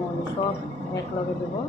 মল সব একলগে দেবো,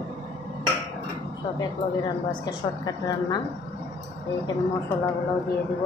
সব একলগে রান্না। আজকে শর্টকাট রান্না। এইখানে মশলাগুলোও দিয়ে দিব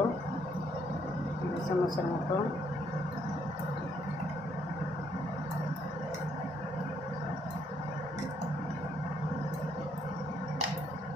চামচের মতো।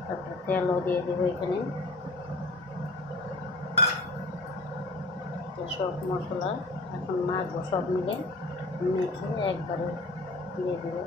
তারপরে তেলও দিয়ে দিব এখানে। সব মশলা এখন মাখবো, সব মিলে মেখে একবারে দিয়ে দেবো।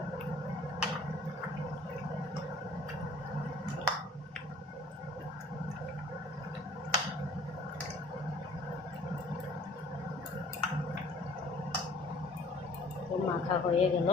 মাখা হয়ে গেল,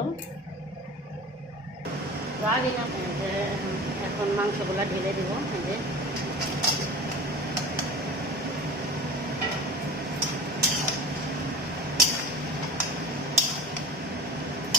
এখন মাংসগুলো ঢেলে দিব।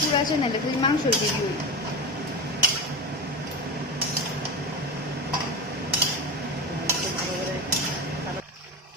পুরা চ্যানেলে খালি মাংসর ভিডিও।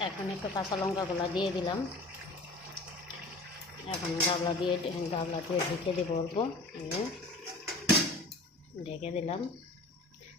এখন একটু কাঁচা লঙ্কাগুলো দিয়ে দিলাম। এখন গাবলা দিয়ে ঢেকে দেবো অল্প, ঢেকে দিলাম।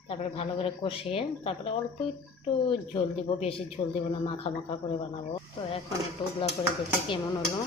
তারপরে ভালো করে কষিয়ে তারপরে অল্প একটু ঝোল দিব, বেশি ঝোল দিব না, মাখা মাখা করে বানাবো। তো এখন একটু উবলা করে দেখি কেমন হলো।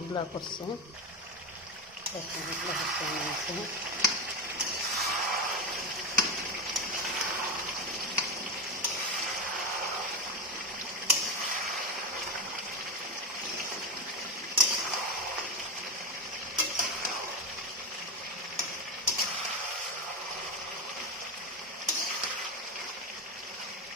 উবলা করছে, উবলা করছে।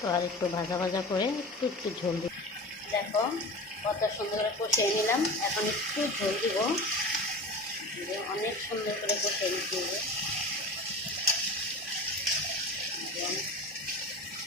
তো আর একটু ভাজা ভাজা করে একটু ঝোল দিব। দেখো কত সুন্দর করে কষিয়ে নিলাম। এখন একটু ঝোল দিব, অনেক সুন্দর করে কষিয়ে নিতে হবে।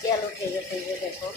তেল উঠে গেছে, যে দেখো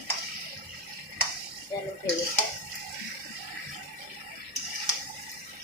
তেল উঠে গেছে।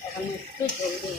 এখন একটু ঝোল দিব।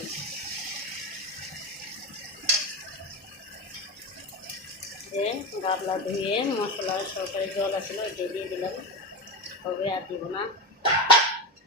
যে গাবলা ধুয়ে মশলা সরকারি জল আসছিল ওইটা দিয়ে দিলাম। হবে আর দিব না,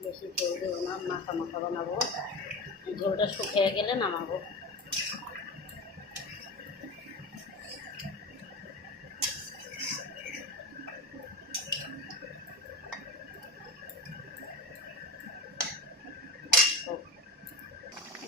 বেশি ঝোল দেবো না, মাখা মাখা বানাবো। ঝোলটা শুকিয়ে গেলে নামাবো।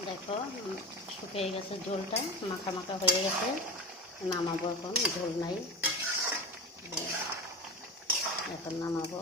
দেখো শুকিয়ে গেছে ঝোলটা, মাখা মাখা হয়ে গেছে, নামাবো। এখন ঝোল নাই, এখন নামাবো।